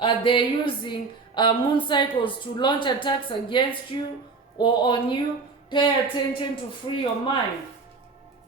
they're using moon cycles to launch attacks against you or on you. Pay attention to free your mind.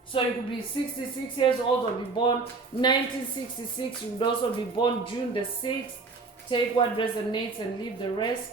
So you could be 66 years old or be born 1966. You could also be born June the 6th. Take what resonates and leave the rest.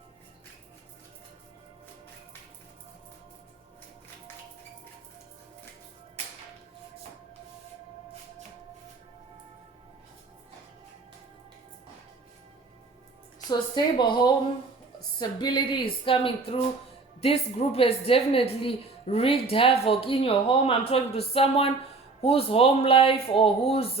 So stable home, stability is coming through. This group has definitely wreaked havoc in your home. I'm talking to someone whose home life or whose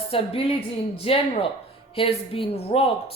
stability in general has been rocked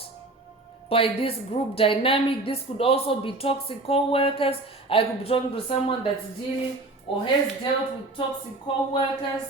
by this group dynamic. This could also be toxic co-workers. I could be talking to someone that's dealing or has dealt with toxic co-workers.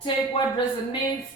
Take what resonates.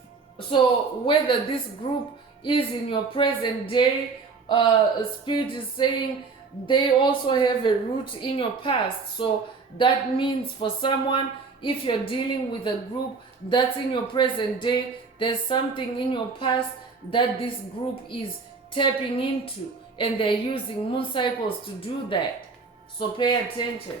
So whether this group is in your present day, spirit is saying they also have a root in your past. So that means for someone, if you're dealing with a group that's in your present day, there's something in your past that this group is tapping into, and they're using moon cycles to do that. So pay attention.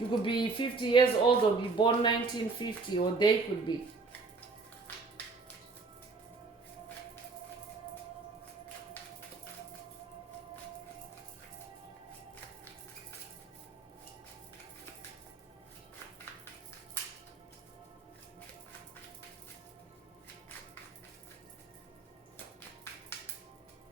You could be 50 years old or be born 1950, or they could be.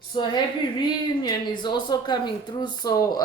So happy reunion is also coming through. So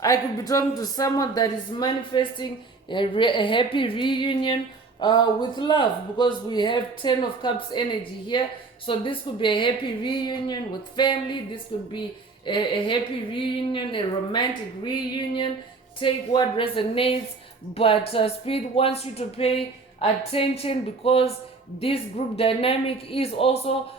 I could be talking to someone that is manifesting a happy reunion with love, because we have 10 of cups energy here. So this could be a happy reunion with family. This could be a happy reunion, a romantic reunion. Take what resonates, but spirit wants you to pay attention, because this group dynamic is also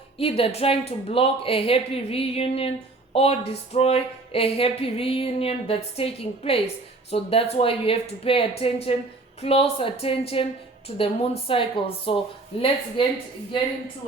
either trying to block a happy reunion or destroy a happy reunion that's taking place. So that's why you have to pay attention, close attention to the moon cycles. So let's get into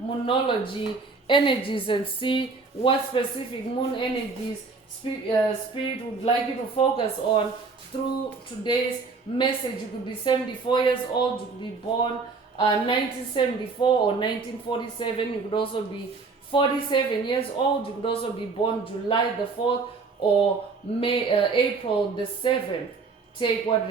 moonology energies and see what specific moon energies spirit would like you to focus on through today's message. You could be 74 years old, you could be born 1974 or 1947. You could also be 47 years old. You could also be born July the 4th or April the 7th. Take what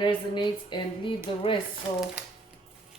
resonates and leave the rest. So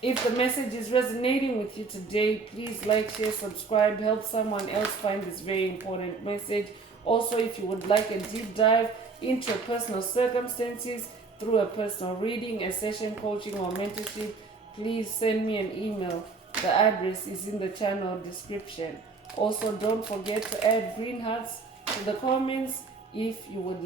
if the message is resonating with you today, please like, share, subscribe, help someone else find this very important message. Also, if you would like a deep dive into your personal circumstances through a personal reading, a session coaching, or mentorship, please send me an email. The address is in the channel description. Also, don't forget to add green hearts to the comments if you would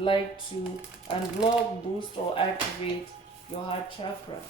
like to unblock, boost, or activate your heart chakra.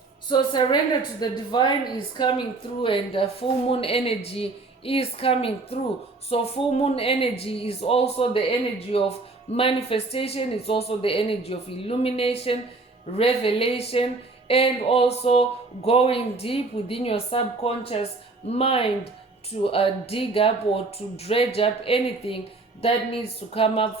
So surrender to the divine is coming through, and full moon energy is coming through. So full moon energy is also the energy of manifestation. It's also the energy of illumination, revelation, and also going deep within your subconscious mind to dig up or to dredge up anything that needs to come up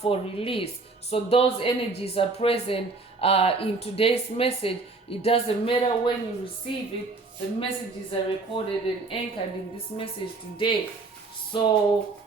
for release. So those energies are present in today's message. It doesn't matter when you receive it, the messages are recorded and anchored in this message today. So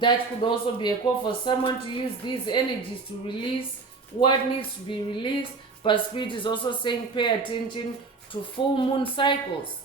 that could also be a call for someone to use these energies to release what needs to be released. But spirit is also saying pay attention to full moon cycles.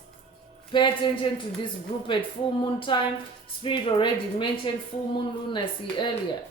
Pay attention to this group at full moon time. Spirit already mentioned full moon lunacy earlier,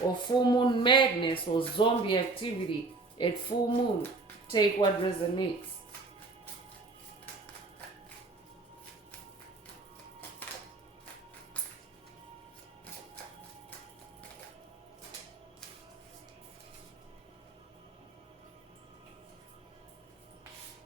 or full moon madness, or zombie activity at full moon. Take what resonates.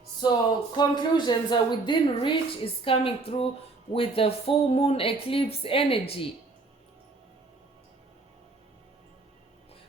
So conclusions are within reach is coming through with the full moon eclipse energy.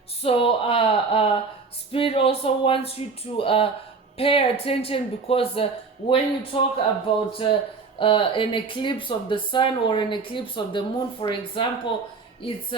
So spirit also wants you to pay attention, because when you talk about an eclipse of the sun or an eclipse of the moon, for example, it's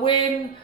when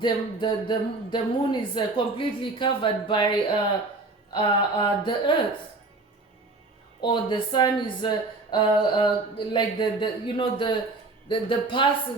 the moon is completely covered by the earth, or the sun is like the you know the path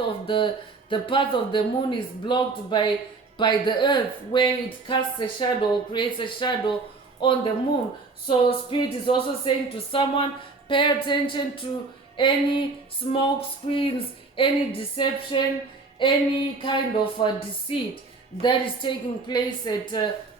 of the moon is blocked by the earth, where it casts a shadow, creates a shadow on the moon. So spirit is also saying to someone, pay attention to any smoke screens, any deception, any kind of deceit that is taking place at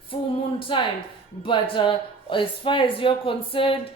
full moon time. But as far as you're concerned,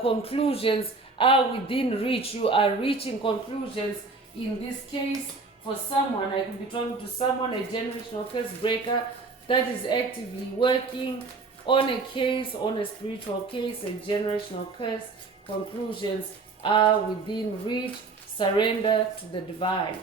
conclusions are within reach. You are reaching conclusions in this case. For someone, I could be talking to someone, a generational curse breaker that is actively working on a case, on a spiritual case, a generational curse. Conclusions are within reach. Surrender to the divine.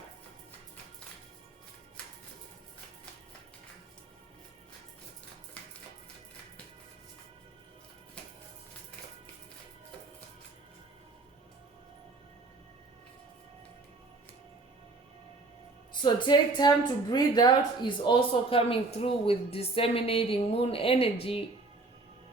So take time to breathe out is also coming through with disseminating moon energy.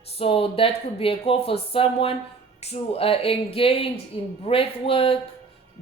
So that could be a call for someone to engage in breath work,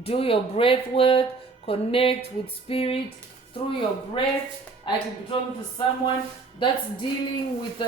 do your breath work, connect with spirit through your breath. I could be talking to someone that's dealing with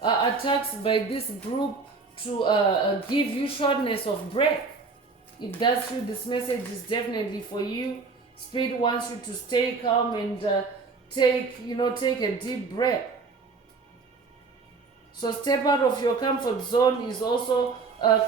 attacks by this group to give you shortness of breath. If that's you, this message is definitely for you. Spirit wants you to stay calm and take a deep breath. So step out of your comfort zone is also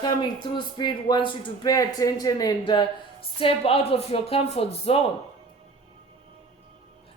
coming through. Spirit wants you to pay attention and step out of your comfort zone.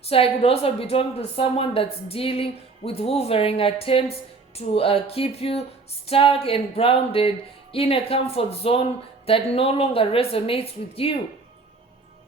So I could also be talking to someone that's dealing with hoovering attempts to keep you stuck and grounded in a comfort zone that no longer resonates with you.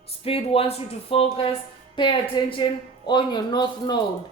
Spirit wants you to focus, pay attention on your north node.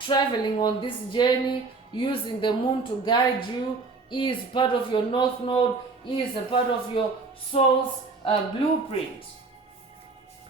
Traveling on this journey using the moon to guide you is part of your north node, is a part of your soul's blueprint.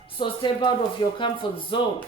So step out of your comfort zone.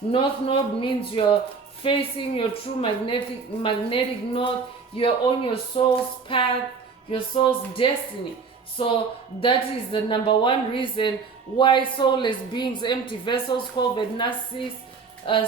North node means you're facing your true magnetic north. You're on your soul's path, your soul's destiny. So that is the number one reason why soulless beings, empty vessels, COVID, narcissists,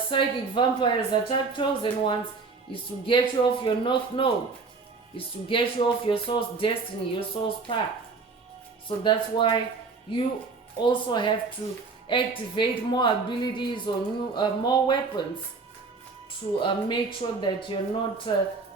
psychic vampires attack chosen ones, is to get you off your north node, is to get you off your soul's destiny, your soul's path. So that's why you also have to activate more abilities or more weapons to make sure that you're not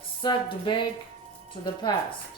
sucked back to the past.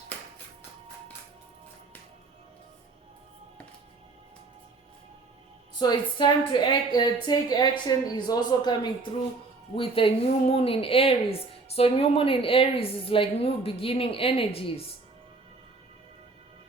So it's time to take action is also coming through with a new moon in Aries. So new moon in Aries is like new beginning energies.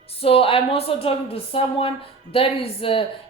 So I'm also talking to someone that is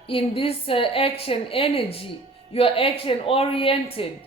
in this action energy. You're action oriented.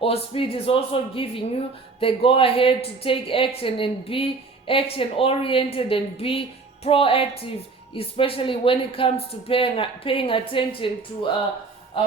Or Spirit is also giving you the go ahead to take action and be action oriented and be proactive, especially when it comes to paying attention to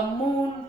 moon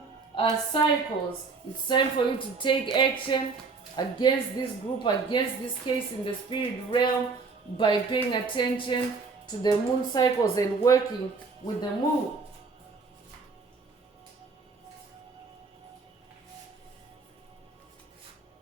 cycles. It's time for you to take action against this group, against this case in the spirit realm, by paying attention to the moon cycles and working with the moon.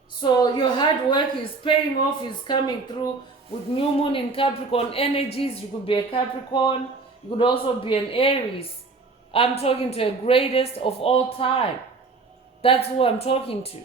So your hard work is paying off, is coming through with new moon in Capricorn energies. You could be a Capricorn, you could also be an Aries. I'm talking to a greatest of all time. That's who I'm talking to.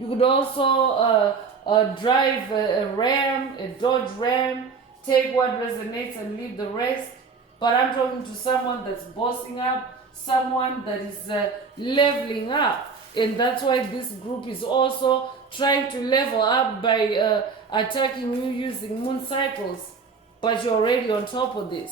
You could also drive a Ram, a Dodge Ram, take what resonates and leave the rest. But I'm talking to someone that's bossing up, someone that is leveling up. And that's why this group is also trying to level up by attacking you using moon cycles. But you're already on top of this.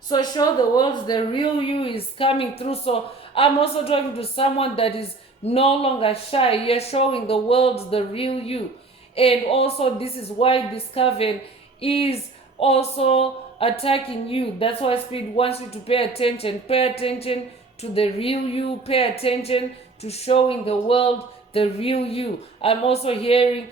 So show the world the real you is coming through. So I'm also talking to someone that is no longer shy. You're showing the world the real you. And also, this is why this coven is also attacking you. That's why Spirit wants you to pay attention. Pay attention to the real you. Pay attention to showing the world the real you. I'm also hearing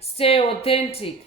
stay authentic.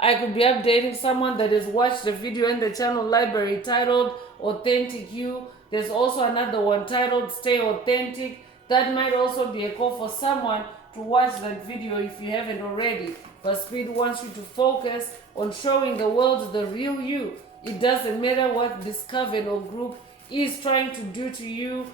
I could be updating someone that has watched a video in the channel library titled Authentic You. There's also another one titled Stay Authentic. That might also be a call for someone to watch that video if you haven't already. But Spirit wants you to focus on showing the world the real you. It doesn't matter what this coven or group is trying to do to you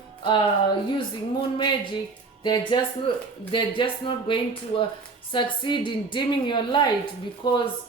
using moon magic. They're just not going to succeed in dimming your light, because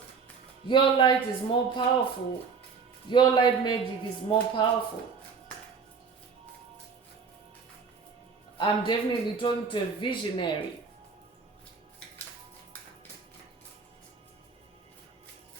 your light is more powerful. Your light magic is more powerful. I'm definitely talking to a visionary.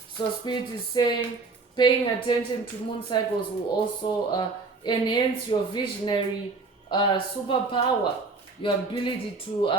So Spirit is saying paying attention to moon cycles will also enhance your visionary superpower, your ability to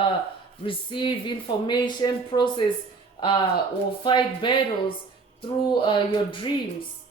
receive information, process or fight battles through your dreams.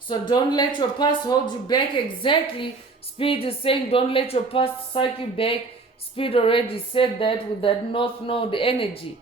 So don't let your past hold you back. Exactly. Spirit is saying don't let your past suck you back. Spirit already said that with that North Node energy.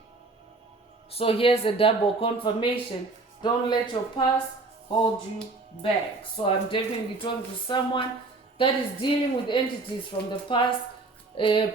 So here's a double confirmation. Don't let your past hold you back. So I'm definitely talking to someone that is dealing with entities from the past.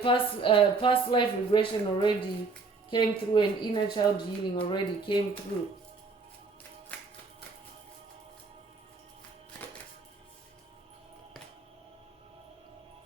Past life regression already came through, and inner child healing already came through.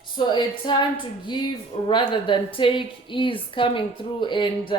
So a time to give rather than take is coming through, and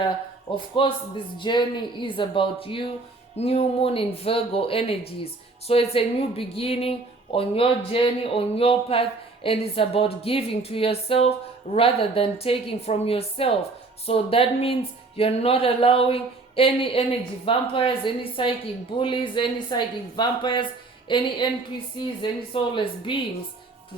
of course this journey is about you. New moon in Virgo energies. So it's a new beginning on your journey, on your path, and it's about giving to yourself rather than taking from yourself. So that means you're not allowing any energy vampires, any psychic bullies, any psychic vampires, any NPCs, any soulless beings to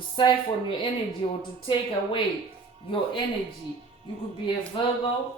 siphon your energy or to take away your energy. You could be a Virgo.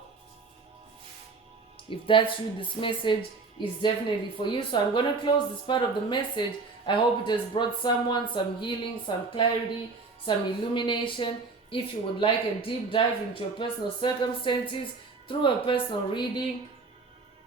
If that's you, this message is definitely for you. So I'm going to close this part of the message. I hope it has brought someone some healing, some clarity, some illumination. If you would like a deep dive into your personal circumstances through a personal reading,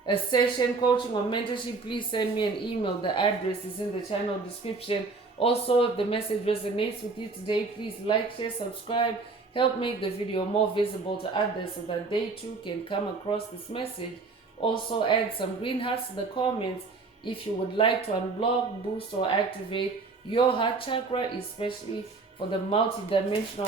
a session, coaching, or mentorship, please send me an email. The address is in the channel description. Also, if the message resonates with you today, please like, share, subscribe. Help make the video more visible to others so that they too can come across this message. Also, add some green hearts to the comments if you would like to unblock, boost, or activate your heart chakra, especially for the multi-dimensional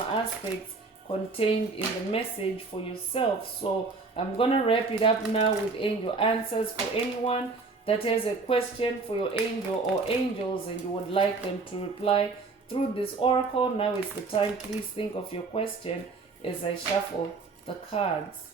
aspects contained in the message for yourself. So I'm going to wrap it up now with angel answers. For anyone that has a question for your angel or angels and you would like them to reply through this oracle, now is the time. Please think of your question as I shuffle the cards.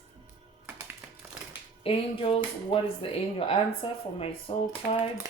Angels, what is the angel answer for my soul tribe?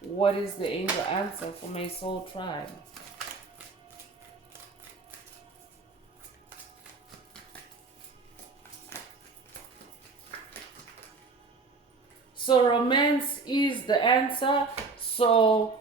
What is the angel answer for my soul tribe? So romance is the answer. So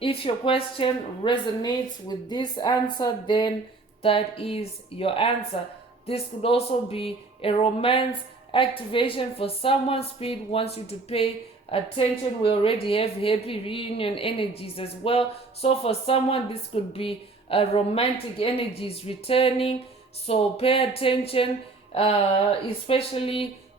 if your question resonates with this answer, then that is your answer. This could also be a romance activation for someone. Spirit wants you to pay attention. We already have happy reunion energies as well. So for someone, this could be romantic energies returning. So pay attention, especially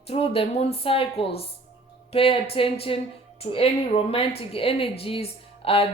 through the moon cycles. Pay attention to any romantic energies.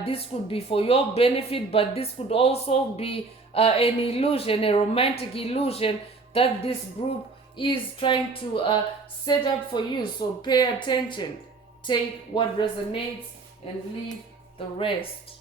This could be for your benefit, but this could also be an illusion, a romantic illusion that this group is trying to set up for you. So pay attention. Take what resonates and leave the rest.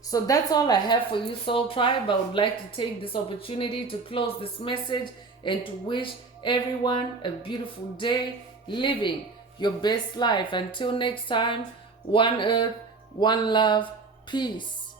So that's all I have for you, Soul Tribe. I would like to take this opportunity to close this message and to wish everyone a beautiful day living your best life. Until next time, one earth, one love, peace.